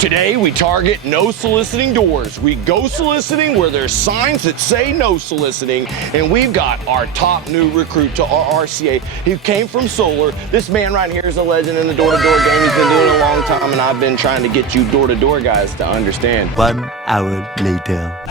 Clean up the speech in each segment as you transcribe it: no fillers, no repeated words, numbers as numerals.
Today we target no soliciting doors. We go soliciting where there's signs that say no soliciting, and we've got our top new recruit to our RCA. He came from solar. This man right here is a legend in the door-to-door game. He's been doing it a long time, and I've been trying to get you door-to-door guys to understand. 1 hour later.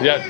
Yeah,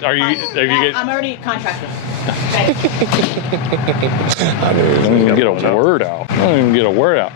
I'm already contracted. Okay. I don't even get a word out. I don't even get a word out.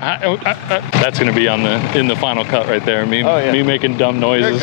That's gonna be in the final cut right there. Me making dumb noises.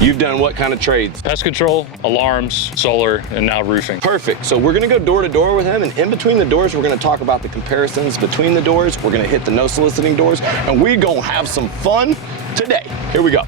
You've done what kind of trades? Pest control, alarms, solar, and now roofing. Perfect. So we're gonna go door to door with him, and in between the doors, we're gonna talk about the comparisons between the doors. We're gonna hit the no soliciting doors, and we're gonna have some fun today. Here we go.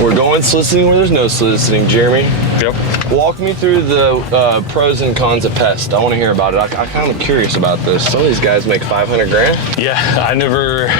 We're going soliciting where there's no soliciting. Jeremy, Yep. walk me through the pros and cons of Pest. I want to hear about it. I'm kind of curious about this. Some of these guys make 500 grand. Yeah, I never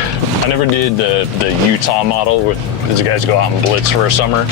did the Utah model with these guys go out and blitz for a summer.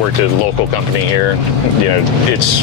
Worked at a local company here. You know, it's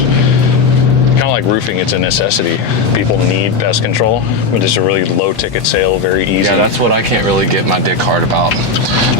kind of like roofing. It's a necessity. People need pest control, but it's a really low ticket sale, very easy. Yeah, that's what I can't really get my dick hard about.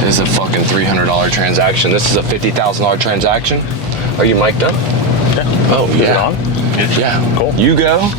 This is a fucking $300 transaction. This is a $50,000 transaction. Are you mic'd up? Yeah. Oh, Is it on? Yeah. Cool. You go,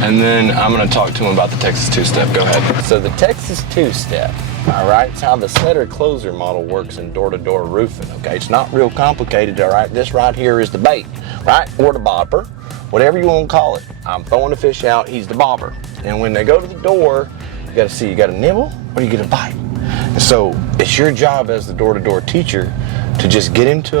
and then I'm gonna talk to him about the Texas two-step. Go ahead. So the Texas two-step, all right, it's how the setter-closer model works in door-to-door roofing, okay? It's not real complicated, all right? This right here is the bait, right? Or the bobber, whatever you want to call it. I'm throwing the fish out, he's the bobber. And when they go to the door, you gotta see, you got a nibble or you get a bite. And so it's your job as the door-to-door teacher to just get him to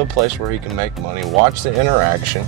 a place where he can make money, watch the interaction,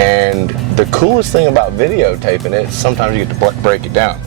and the coolest thing about videotaping it is sometimes you get to break it down.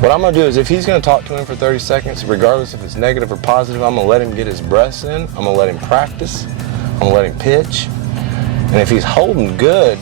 What I'm gonna do is if he's gonna talk to him for 30 seconds, regardless if it's negative or positive, I'm gonna let him get his breaths in, I'm gonna let him practice, I'm gonna let him pitch, and if he's holding good,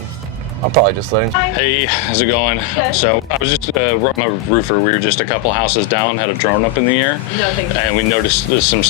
I'll probably just let him. Hey, how's it going? So I was just I'm a roofer. We were just a couple houses down, had a drone up in the air, and we noticed there's some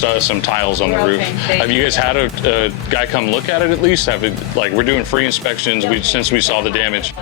tiles on the roof. Have you guys had a guy come look at it at least? Have it, like, we're doing free inspections since we saw the damage.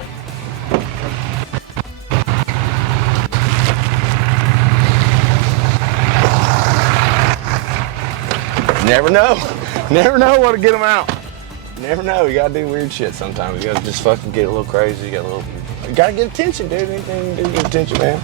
Never know what to get him out. Never know. You gotta do weird shit sometimes. You gotta just fucking get a little crazy. You gotta get attention, dude. Anything to do, get attention, man.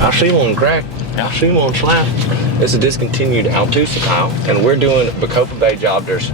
I'll see one crack. I'll see one slap. It's a discontinued Altusa tile, and we're doing a Bacopa Bay job. There's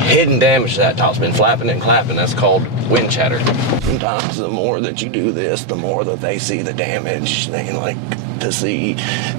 hidden damage to that tile. It's been flapping and clapping. That's called wind chatter. Sometimes the more that you do this, the more that they see the damage. They like to see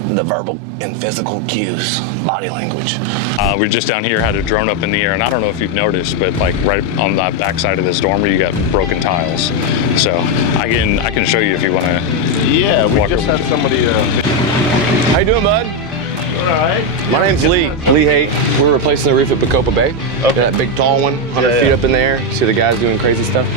the verbal and physical cues, body language. We're just down here, had a drone up in the air, and I don't know if you've noticed, but like right on the back side of this dormer, you got broken tiles. So I can show you if you want to. Yeah, we just had somebody. How you doing, bud? All right. My name's Lee Haight. We're replacing the roof at Bacopa Bay. Okay. That big tall one, 100 feet up in the air. See the guys doing crazy stuff.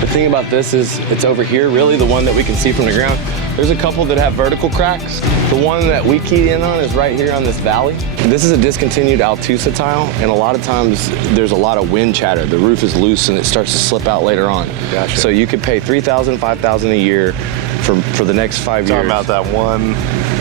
The thing about this is it's over here, really the one that we can see from the ground. There's a couple that have vertical cracks. The one that we keyed in on is right here on this valley. This is a discontinued Altusa tile, and a lot of times there's a lot of wind chatter. The roof is loose and it starts to slip out later on. Gotcha. So you could pay $3,000, $5,000 a year for the next 5 years. Talking about that one.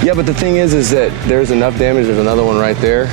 Yeah, but the thing is that there's enough damage. There's another one right there.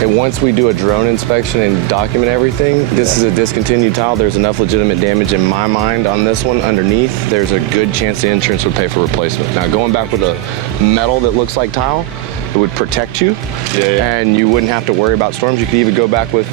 And once we do a drone inspection and document everything, this is a discontinued tile. There's enough legitimate damage in my mind on this one underneath. There's a good chance the insurance would pay for replacement. Now, going back with a metal that looks like tile, it would protect you, and you wouldn't have to worry about storms. You could even go back with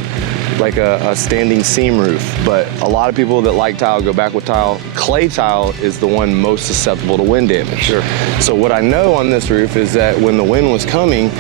like a standing seam roof. But a lot of people that like tile go back with tile. Clay tile is the one most susceptible to wind damage. Sure. So what I know on this roof is that when the wind was coming,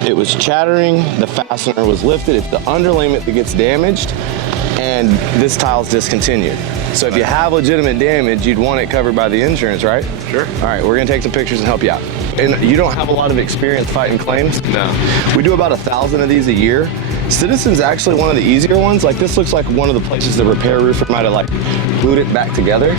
it was chattering, the fastener was lifted. It's the underlayment that gets damaged, and this tile's discontinued. So if you have legitimate damage, you'd want it covered by the insurance, right? Sure. All right, we're gonna take some pictures and help you out. And you don't have a lot of experience fighting claims? No. We do about 1,000 of these a year. Citizen's actually one of the easier ones. Like this looks like one of the places the repair roofer might have like glued it back together.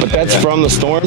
But that's from the storm.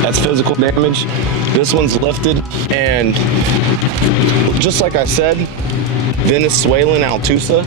That's physical damage. This one's lifted, and just like I said, Venezuelan Altusa,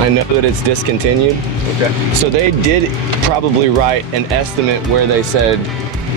I know that it's discontinued. Okay. So they did probably write an estimate where they said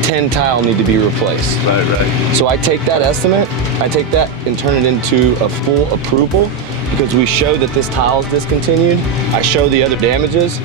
10 tile need to be replaced. Right. So I take that estimate, I take that and turn it into a full approval because we show that this tile is discontinued. I show the other damages,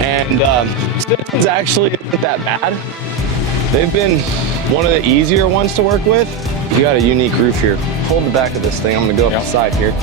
and Citizens actually isn't that bad. They've been one of the easier ones to work with. You got a unique roof here. Hold the back of this thing. I'm gonna go up the side here.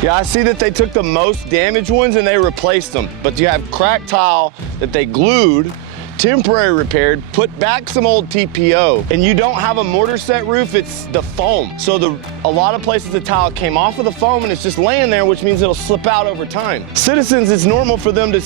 Yeah, I see that they took the most damaged ones and they replaced them. But you have cracked tile that they glued, temporary repaired, put back some old TPO, and you don't have a mortar set roof, it's the foam. So a lot of places the tile came off of the foam and it's just laying there, which means it'll slip out over time. Citizens, it's normal for them to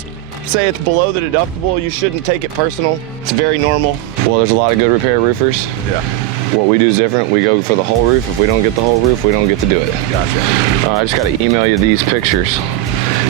say it's below the deductible. You shouldn't take it personal. It's very normal. Well, there's a lot of good repair roofers. Yeah. What we do is different. We go for the whole roof. If we don't get the whole roof, we don't get to do it. Gotcha. I just got to email you these pictures,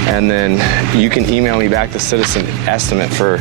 and then you can email me back the citizen estimate for,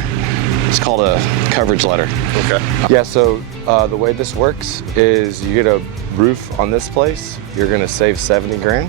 it's called a coverage letter. Okay. Yeah, so the way this works is you get a roof on this place, you're gonna save 70 grand,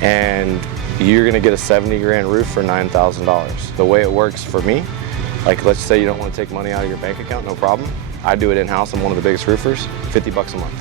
and you're gonna get a 70 grand roof for $9,000. The way it works for me, like let's say you don't wanna take money out of your bank account, no problem. I do it in-house, I'm one of the biggest roofers, 50 bucks a month.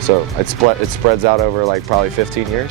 So it spreads out over like probably 15 years.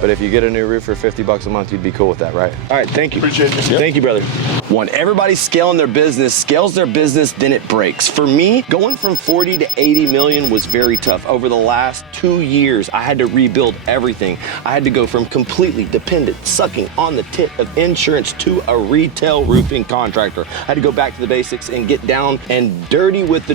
But if you get a new roof for 50 bucks a month, you'd be cool with that, right? All right, thank you. Appreciate you. Yep. Thank you, brother. One, everybody scaling their business, scales their business, then it breaks. For me, going from 40 to 80 million was very tough. Over the last 2 years, I had to rebuild everything. I had to go from completely dependent, sucking on the tit of insurance to a retail roofing contractor. I had to go back to the basics and get down and dirty with the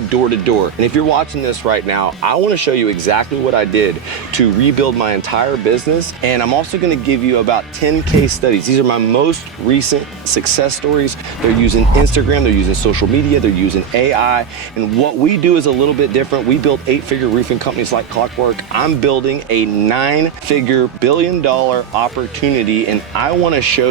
door-to-door. And if you're watching this right now, I wanna show you exactly what I did to rebuild my entire business. And I'm also gonna give you about 10 case studies. These are my most recent success stories. They're using Instagram, they're using social media, they're using AI. And what we do is a little bit different. We build 8-figure roofing companies like clockwork. I'm building a 9-figure billion-dollar opportunity, and I wanna show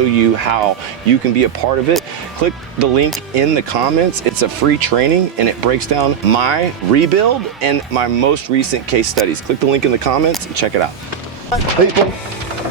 you how you can be a part of it. Click the link in the comments. It's a free training, and it breaks down my rebuild and my most recent case studies. Click the link in the comments and check it out. People,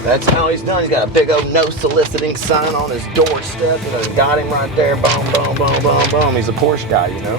that's how he's done. He's got a big old no soliciting sign on his doorstep. You know, got him right there. Boom, boom, boom, boom, boom. He's a Porsche guy, you know.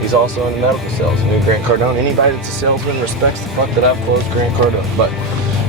He's also in the medical sales. New Grant Cardone. Anybody that's a salesman respects the fuck that I've closed Grant Cardone. But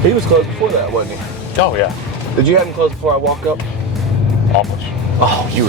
he was closed before that, wasn't he? Oh yeah. Did you have him closed before I walk up? Almost. Oh, you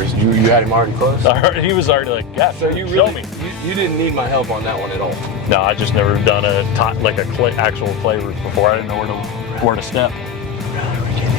had him already closed? He was already like, yeah, So you show really, me. You didn't need my help on that one at all. No, I just never done actual clay roof before. I didn't know where to step.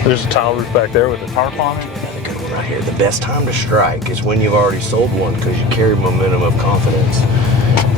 There's a tile roof back there with a tarp on it. Another good one right here. The best time to strike is when you've already sold one because you carry momentum of confidence.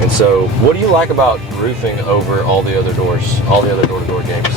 And so, what do you like about roofing over all the other doors, all the other door-to-door games?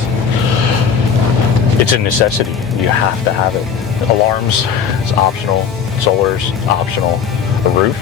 It's a necessity. You have to have it. Alarms is optional. Solar's optional. A roof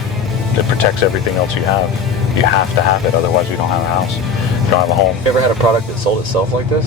that protects everything else you have. You have to have it, otherwise you don't have a house. You don't have a home. You ever had a product that sold itself like this?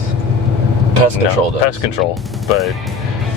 Pest control does. Pest control, but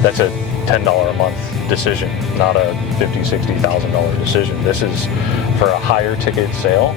that's a $10 a month decision, not a $50,000, $60,000 decision. This is for a higher ticket sale.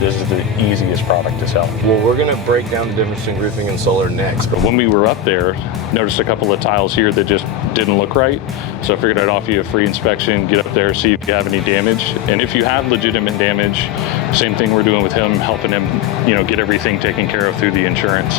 This is the easiest product to sell. Well, we're gonna break down the difference between roofing and solar next. But when we were up there, noticed a couple of tiles here that just didn't look right. So I figured I'd offer you a free inspection, get up there, see if you have any damage. And if you have legitimate damage, same thing we're doing with him, helping him, get everything taken care of through the insurance.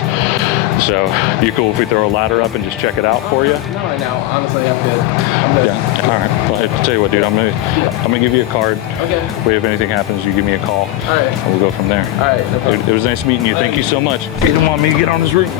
So you cool if we throw a ladder up and just check it out for you? Not right now, honestly, I'm good. I'm good. Yeah, all right. Well, I'll tell you what, dude, I'm gonna give you a card. Okay. If anything happens, you give me a call. All right. And we'll go from there. All right, no problem. It was nice meeting you. Thank you so much. You didn't want me to get on his roof.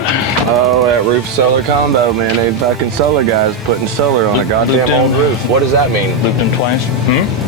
Oh, that roof solar combo, man. They fucking solar guys putting solar on a goddamn old roof. What does that mean? Looped him twice.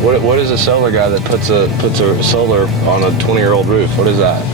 What is a solar guy that puts a solar on a 20-year-old roof? What is that?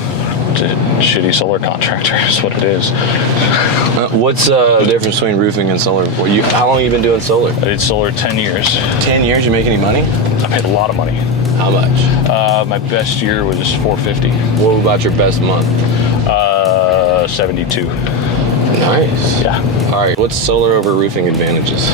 It's a shitty solar contractor is what it is. What's the difference between roofing and solar? How long have you been doing solar? I did solar 10 years. 10 years? You make any money? I made a lot of money. How much? My best year was $450. What about your best month? 72. Nice. Yeah. All right. What's solar over roofing advantages?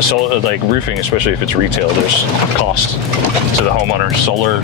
So like roofing, especially if it's retail, there's cost to the homeowner. Solar,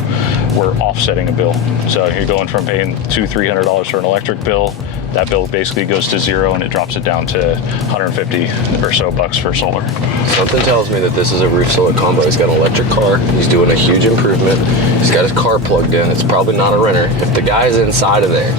we're offsetting a bill. So you're going from paying $200-300 for an electric bill. That bill basically goes to zero and it drops it down to 150 or so bucks for solar. Something tells me that this is a roof solar combo. He's got an electric car. He's doing a huge improvement. He's got his car plugged in. It's probably not a renter. If the guy's inside of there,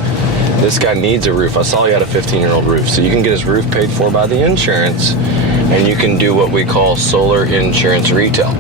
this guy needs a roof. I saw he had a 15-year-old roof. So you can get his roof paid for by the insurance, and you can do what we call solar insurance retail,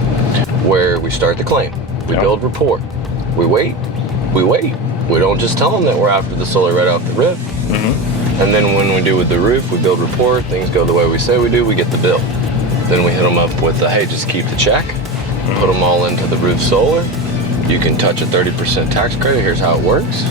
where we start the claim, we build rapport, we wait. We don't just tell them that we're after the solar right off the rip. And then when we do with the roof, we build rapport, things go the way we say we do, we get the bill. Then we hit them up with the, hey, just keep the check, put them all into the roof solar. You can touch a 30% tax credit, here's how it works.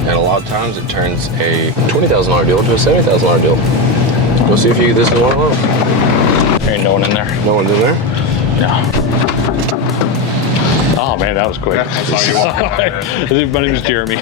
And a lot of times it turns a $20,000 deal into a $70,000 deal. Go see if you this is one of them. Ain't no one in there. No one's in there? No. Oh man, that was quick. My name is Jeremy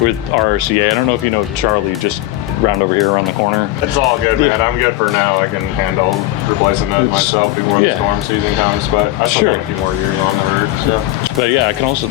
with RCA. I don't know if you know Charlie, just round over here around the corner. It's all good, man. I'm good for now. I can handle replacing those myself before the storm season comes, but I still got a few more years on the roof. So. But yeah, I can also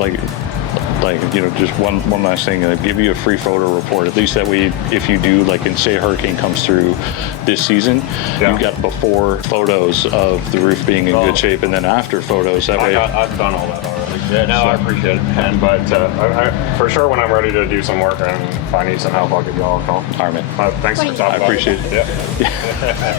just one last thing, give you a free photo report. At least that way, if you do, like, and say a hurricane comes through this season, you've got before photos of the roof being in good shape, and then after photos. That way, I've done all that already. Yeah, no, I appreciate it, man. But I, for sure, when I'm ready to do some work and if I need some help, I'll give you all a call. All right, man. Thanks for talking. I appreciate it. Yeah.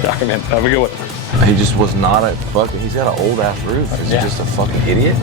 All right, man. Have a good one. He just was not a fucking, he's got an old ass roof. Is he just a fucking idiot?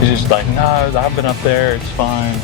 He's just like, no, I've been up there, it's fine.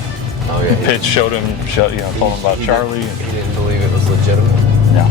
Oh yeah. Pitch showed him, told him about Charlie. He didn't believe it was legitimate. Yeah.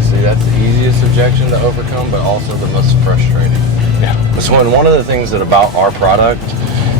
See, that's the easiest objection to overcome, but also the most frustrating. Yeah. So one of the things that about our product,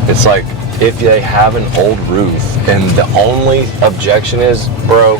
it's like if they have an old roof and the only objection is, bro,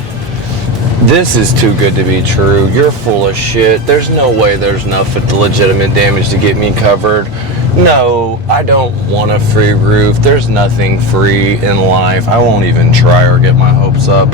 this is too good to be true. You're full of shit. There's no way there's enough legitimate damage to get me covered. No, I don't want a free roof. There's nothing free in life. I won't even try or get my hopes up.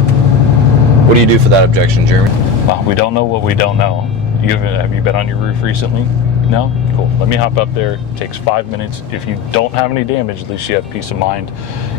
What do you do for that objection, Jeremy? Well, we don't know what we don't know. Have you been on your roof recently? No? Cool. Let me hop up there. It takes 5 minutes. If you don't have any damage, at least you have peace of mind.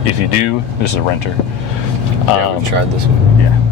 If you do, this is a renter. Yeah, we've tried this one. Yeah.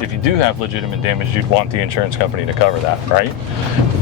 If you do have legitimate damage, you'd want the insurance company to cover that, right?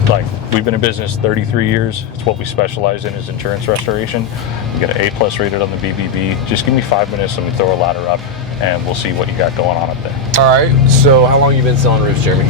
Like, we've been in business 33 years. It's what we specialize in, is insurance restoration. We got an A+ rated on the BBB. Just give me 5 minutes, let me throw a ladder up, and we'll see what you got going on up there. All right, so how long you been selling roofs, Jeremy?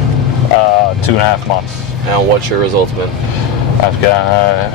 2.5 months. And what's your results been? I've got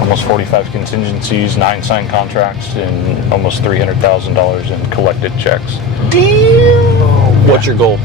almost 45 contingencies, 9 signed contracts, and almost $300,000 in collected checks. Damn! What's your goal?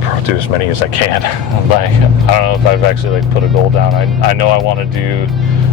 I'll do as many as I can. Like, I don't know if I've actually put a goal down. I know I want to do,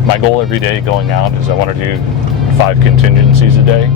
my goal every day going out is I want to do 5 contingencies a day.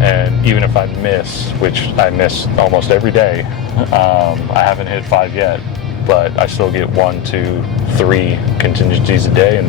And even if I miss, which I miss almost every day, I haven't hit 5 yet, but I still get 1, 2, 3 contingencies a day, and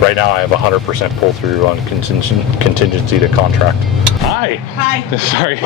right now I have 100% pull through on contingency to contract. Hi. Hi. Sorry,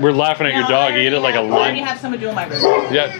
we're laughing at your dog. You ate it like a I already lion. have someone doing my roof. Yeah,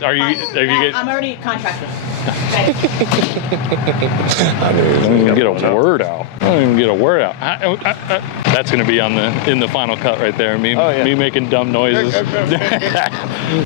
I'm already contracted. Okay. I don't even get a word out. That's going to be in the final cut right there. Me making dumb noises.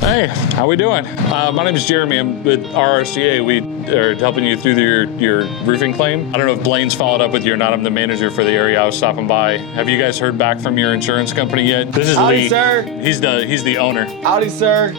Hey, how we doing? My name is Jeremy. I'm with RCA. We are helping you through your roofing claim. I don't know if Blaine's followed up with you or not. I'm the manager for the area. I was stopping by. Have you guys heard back from your insurance company yet? This is Howdy, Lee. sir. He's the owner. Howdy, sir.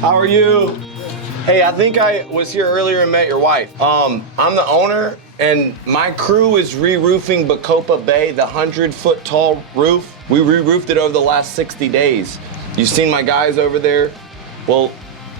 How are you? Hey, I think I was here earlier and met your wife. I'm the owner, and my crew is re-roofing Bacopa Bay, the 100-foot tall roof. We re-roofed it over the last 60 days. You've seen my guys over there? Well,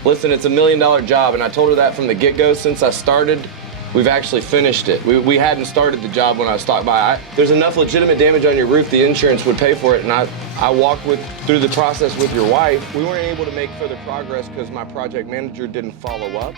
listen, it's $1 million job, and I told her that from the get-go. Since I started, we've actually finished it. We hadn't started the job when I stopped by. There's enough legitimate damage on your roof, the insurance would pay for it, and I walked through the process with your wife. We weren't able to make further progress because my project manager didn't follow up.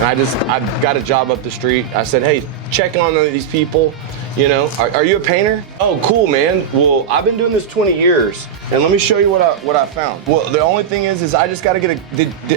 And I got a job up the street. I said, hey, check on these people. You know, are you a painter? Oh, cool, man. Well, I've been doing this 20 years, and let me show you what I found. Well, the only thing is I just got to get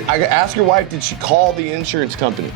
I ask your wife, did she call the insurance company?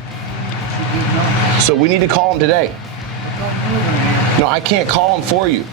So we need to call them today. No, I can't call them for you.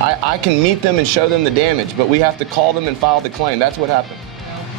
I can meet them and show them the damage, but we have to call them and file the claim. That's what happened.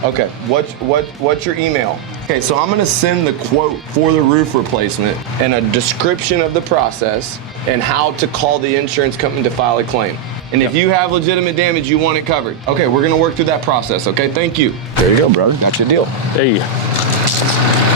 Okay, what's your email? Okay, so I'm gonna send the quote for the roof replacement and a description of the process and how to call the insurance company to file a claim. And if you have legitimate damage, you want it covered. Okay, we're gonna work through that process, okay? Thank you. There you go, brother, that's your deal. Hey.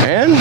And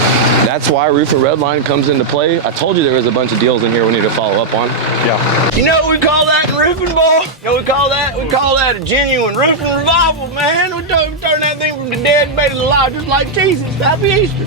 that's why Roofer Redline comes into play. I told you there was a bunch of deals in here we need to follow up on. Yeah. You know what we call that in roofing, boy? You know what we call that? We call that a genuine roofing revival, man. We turn that thing from the dead, made it alive, just like Jesus. Happy Easter.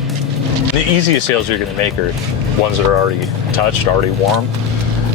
The easiest sales you're gonna make are ones that are already touched, already warm.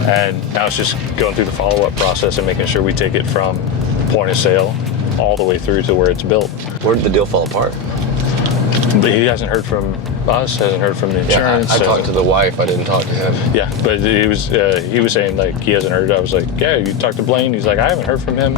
And now it's just going through the follow-up process and making sure we take it from point of sale all the way through to where it's built. Where did the deal fall apart? But he hasn't heard from us, hasn't heard from the insurance. Yeah, I talked to the wife, I didn't talk to him. Yeah, but he was saying like he hasn't heard. I was like, yeah, you talked to Blaine? He's like, I haven't heard from him.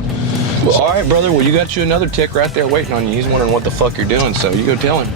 Well, all right, brother. Well, you got you another tick right there waiting on you. He's wondering what the fuck you're doing, so you go tell him.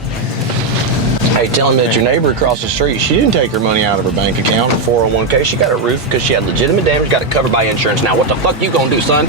Hey, tell him that your neighbor across the street, she didn't take her money out of her bank account or 401k. She got a roof because she had legitimate damage, got it covered by insurance. Now, what the fuck you gonna do, son?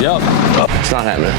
Yep. Oh, it's not happening.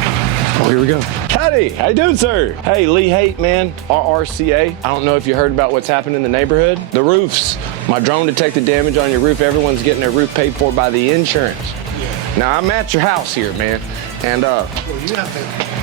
Oh, here we go. Howdy, how you doing, sir? Hey, Lee Haight, man, RRCA. I don't know if you heard about what's happened in the neighborhood. The roofs, my drone detected damage on your roof. Everyone's getting their roof paid for by the insurance. Yeah. Now, I'm at your house here, man. And, well, you have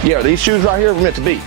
to... yeah, these shoes right here are meant to be.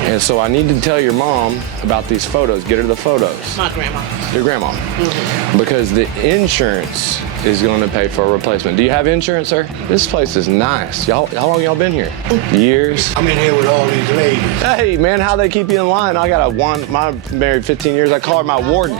And so I need to tell your mom about these photos. Get her the photos. My grandma. Your grandma. Mm-hmm. Because the insurance is going to pay for a replacement. Do you have insurance, sir? This place is nice. How long y'all been here? Years? I'm in here with all these ladies. Hey, man, how they keep you in line? I got I'm married 15 years. I call her my warden.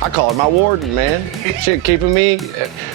I call her my warden, man. Shit, keeping me,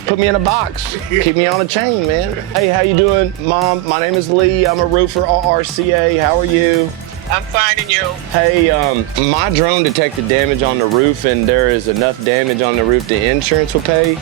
put me in a box. Keep me on a chain, man. Hey, how you doing, Mom? My name is Lee. I'm a roofer, RRCA. How are you? I'm finding you. Hey, my drone detected damage on the roof, and there is enough damage on the roof the insurance will pay.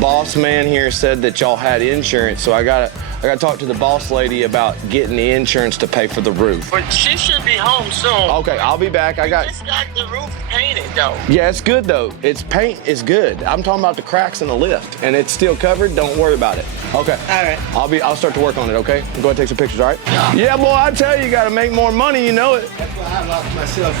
Boss man here said that y'all had insurance, so I gotta talk to the boss lady about getting the insurance to pay for the roof. But she should be home soon. Okay, I'll be back. I just got the roof painted though. Yeah, it's good though. Its paint is good. I'm talking about the cracks in the lift, and it's still covered. Don't worry about it. Okay. All right. I'll start to work on it. Okay. Go ahead and take some pictures. All right. Yeah, boy. I tell you, you gotta make more money. You know it. That's why I locked myself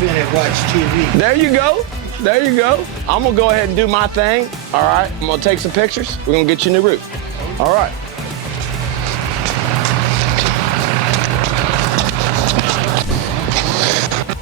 in and watch TV. There you go. There you go. I'm gonna go ahead and do my thing. All right. I'm gonna take some pictures. We're gonna get you a new roof. All right.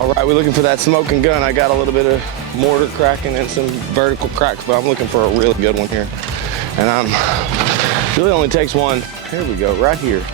All right, we're looking for that smoking gun. I got a little bit of mortar cracking and some vertical cracks, but I'm looking for a really good one here. And really only takes one. Here we go, right here.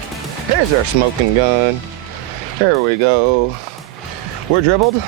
Here's our smoking gun. There we go. We're dribbled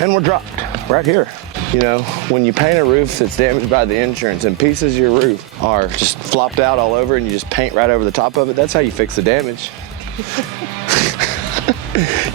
and we're dropped right here. You know, when you paint a roof that's damaged by the insurance and pieces of your roof are just flopped out all over and you just paint right over the top of it, that's how you fix the damage.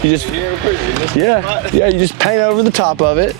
You just, you just paint over the top of it.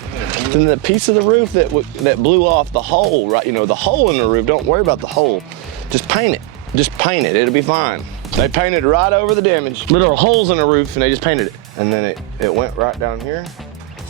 Then the piece of the roof that blew off the hole, right? You know, the hole in the roof, don't worry about the hole. Just paint it. Just paint it, it'll be fine. They painted right over the damage. Little holes in the roof and they just painted it. And then it went right down here.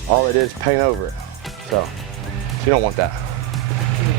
All it is paint over it. So you don't want that.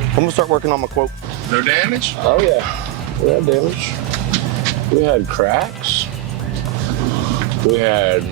I'm gonna start working on my quote. No damage? Oh yeah, we had damage. We had cracks. We had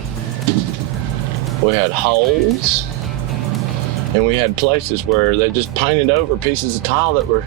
holes. And we had places where they just painted over pieces of tile that were,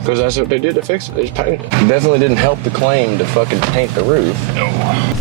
because that's what they did to fix it. They just painted it. Definitely didn't help the claim to fucking paint the roof. No.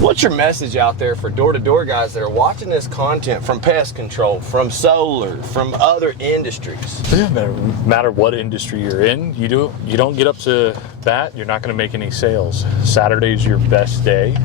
What's your message out there for door-to-door guys that are watching this content from pest control, from solar, from other industries? It doesn't matter what industry you're in. You don't get up to bat, you're not going to make any sales. Saturday's your best day,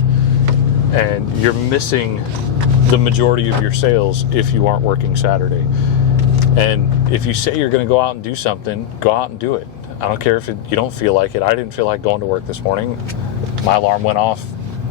and you're missing the majority of your sales if you aren't working Saturday. And if you say you're going to go out and do something, go out and do it. I don't care if you don't feel like it. I didn't feel like going to work this morning. My alarm went off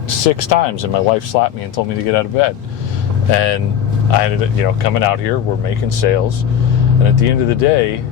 6 times and my wife slapped me and told me to get out of bed. And I ended up, coming out here, we're making sales. And at the end of the day,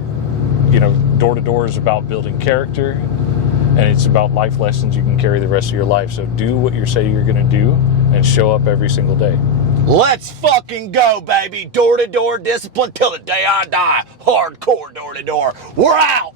you know, door to door is about building character, and it's about life lessons you can carry the rest of your life. So do what you say you're going to do and show up every single day. Let's fucking go, baby. Door to door discipline till the day I die. Hardcore door to door. We're out.